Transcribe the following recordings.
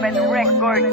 Heaven Records.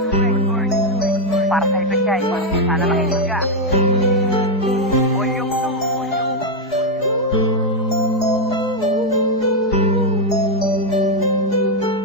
Para sa Ibigay, sana makinig ka. Volume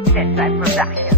2. Dead Time Production.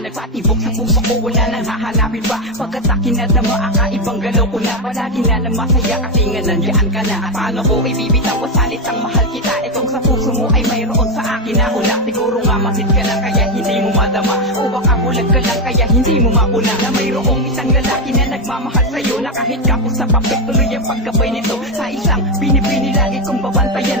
Nagpatibok sa puso ko, wala nang hahanapin pa. Pagkat akin na dama, ibang galaw ko na. Palagi na lang masaya kasi nga nandiyan ka na. At paano ko ibibitaw ang salitang mahal kita? Itong sa puso mo ay mayroon sa akin na una. Siguro nga masid ka lang kaya hindi mo madama. O baka bulag ka lang kaya hindi mo mapuna. Na mayroong isang lalaki na nagmamahal sa'yo. Na kahit kapos sa papel, tuloy ang pagkabay nito. Sa isang binibini lagi kong babantayan.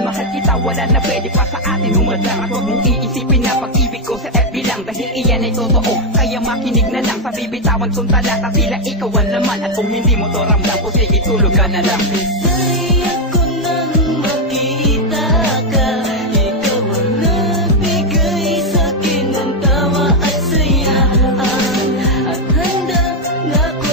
Mahal kita, wala na pwede pa sa atin humadlang. At huwag mong iisipin na pag-ibig ko sa FB lang. Dahil iyan ay totoo, kaya makinig na lang sa bibitawan kong talata. Sila ikaw ang laman at kung hindi mo to ramdam ko, sige tulog ka na lang.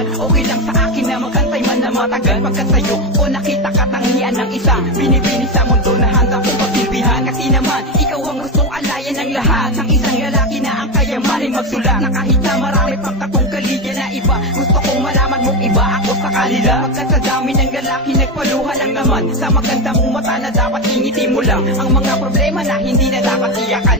Okay lang sa akin na magkantay man na matagal. Pagkat sa'yo o nakita katangian ng isang binibini sa mundo na handa kong pagsilbihan. Kasi naman ikaw ang gustong alayan ng lahat. Ang isang lalaki na ang kayamaning magsulat. Na kahit na marami pang katungkaligan na iba, gusto kong malaman mong iba ako sa kanila. Pagkat sa dami ng lalaki nagpaluha lang naman. Sa maganda mong mata na dapat ingiti mo lang ang mga problema na hindi na dapat iyakan.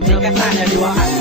Hindi ka sana liwaan.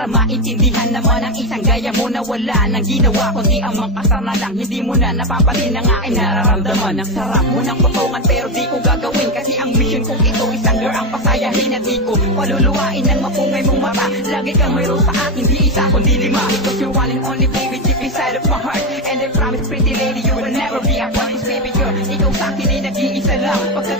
Maintindihan naman ang isang gaya mo na wala nang ginawa kundi ang mangkasar na lang. Hindi mo na napapatin ang aking nararamdaman. Ang sarap mo ng potongan pero di ko gagawin. Kasi ang mission kong ito isang girl ang pasayahin at di ko paluluwain ng mapungay mong mata. Lagi kang mayroon sa akin, di isa kundi lima. Because you're one and only baby deep inside of my heart. And I promise pretty lady you will never be apart. Baby girl, ikaw sa akin ay nag-iisa lang. Pagkat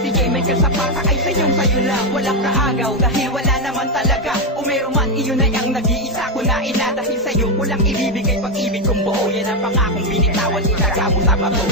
si J-Maker sa pasa ay sa'yo lang. Walang kaagaw dahil wala naman talaga. O meron man iyon ay ang nag-iisa ko na ina. Dahil sa'yo ko lang ibibigay pag-ibig kong buo. Yan ang pangakong binitawan, itagamo sa bato.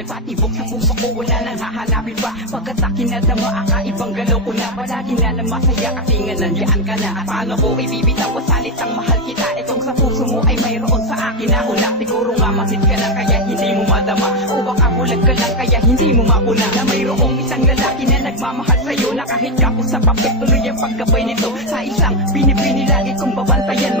Nagpatibok sa puso ko, wala nang hahanapin pa. Pagkat akin na dama, ibang galaw ko na. Palagi na lang masaya kasi nga nandiyan ka na. At paano ko ibibitaw ang salitang mahal kita? Itong sa puso mo ay mayroon sa akin na una. Siguro nga masid ka lang kaya hindi mo madama. O baka bulag ka lang kaya hindi mo mapuna. Na mayroong isang lalaki na nagmamahal sa'yo. Na kahit kapos sa papel, tuloy ang pagkabay nito. Sa isang binibini lagi kong babantayan.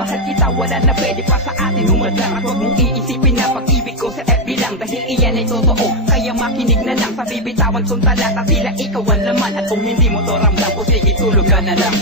Mahal kita, wala na pwede pa sa atin humadlang. At huwag mong iisipin na pag-ibig ko sa FB lang. Dahil iyan ay totoo, kaya makinig na lang sa bibitawan kong talata. Sila ikaw ang laman at kung hindi mo to ramdam ko, sige tulog ka na lang.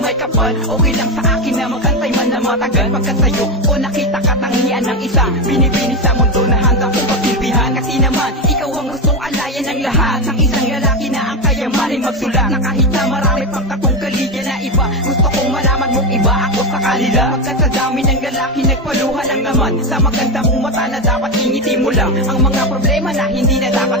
Okay lang sa akin na magkantay man na matagal. Pagkat sa'yo o nakita katangian ng isang binibini sa mundo na handa kong pagsilbihan. Kasi naman ikaw ang gustong alayan ng lahat. Ang isang lalaki na ang kayamaning magsulat. Na kahit na marami pang katungkaligan na iba, gusto kong malaman mong iba ako sa kanila. Pagkat sa dami ng lalaki lalaki nagpaluha lang naman sa maganda mong mata na dapat ingiti mo lang ang mga problema na hindi na dapat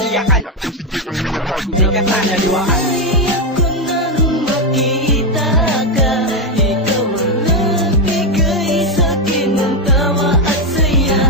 iyakan. Hindi ka sana liwakan. Ayoko nang makita ka, ikaw ang nagbigay sa'kin ng tawa at saya.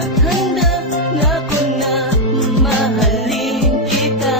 At handa na ko na mahalin kita,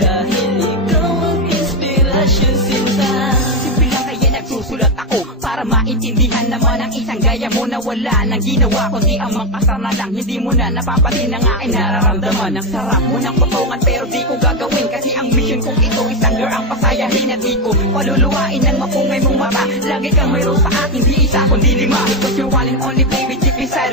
dahil ikaw ang inspirasyon, sinta. Simple lang kaya nagsusulat ako para maintindihan naman ang isang gaya mo na wala nang ginawa kundi ang makasar na lang. Hindi mo na napapatin ang aking nararamdaman. Ang sarap mo ng potongan pero di ko gagawin kasi ang mission kong ito isang girl ang pasayahin at di ko paluluwain ng mapungay mong mata. Lagi kang mayroon sa akin, di isa kundi lima. Because you're one and only baby deep inside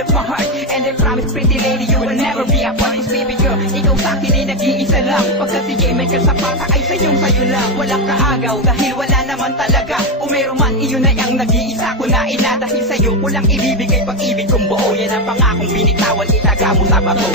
of my heart. And I promise pretty lady you will never be apart. Cause baby girl, ikaw sa akin ay nag-iisa lang. Pagkat sige may kasapata ay sayong sayo lang. Walang kaagaw dahil wala naman talaga. Kung mayroon man iyon ay ang nag-iisa ko na ina. Dahil sa'yo ko lang ibibigay pag-ibig kong buo. Yan ang pangakong binitawan, itaga mo sa bato.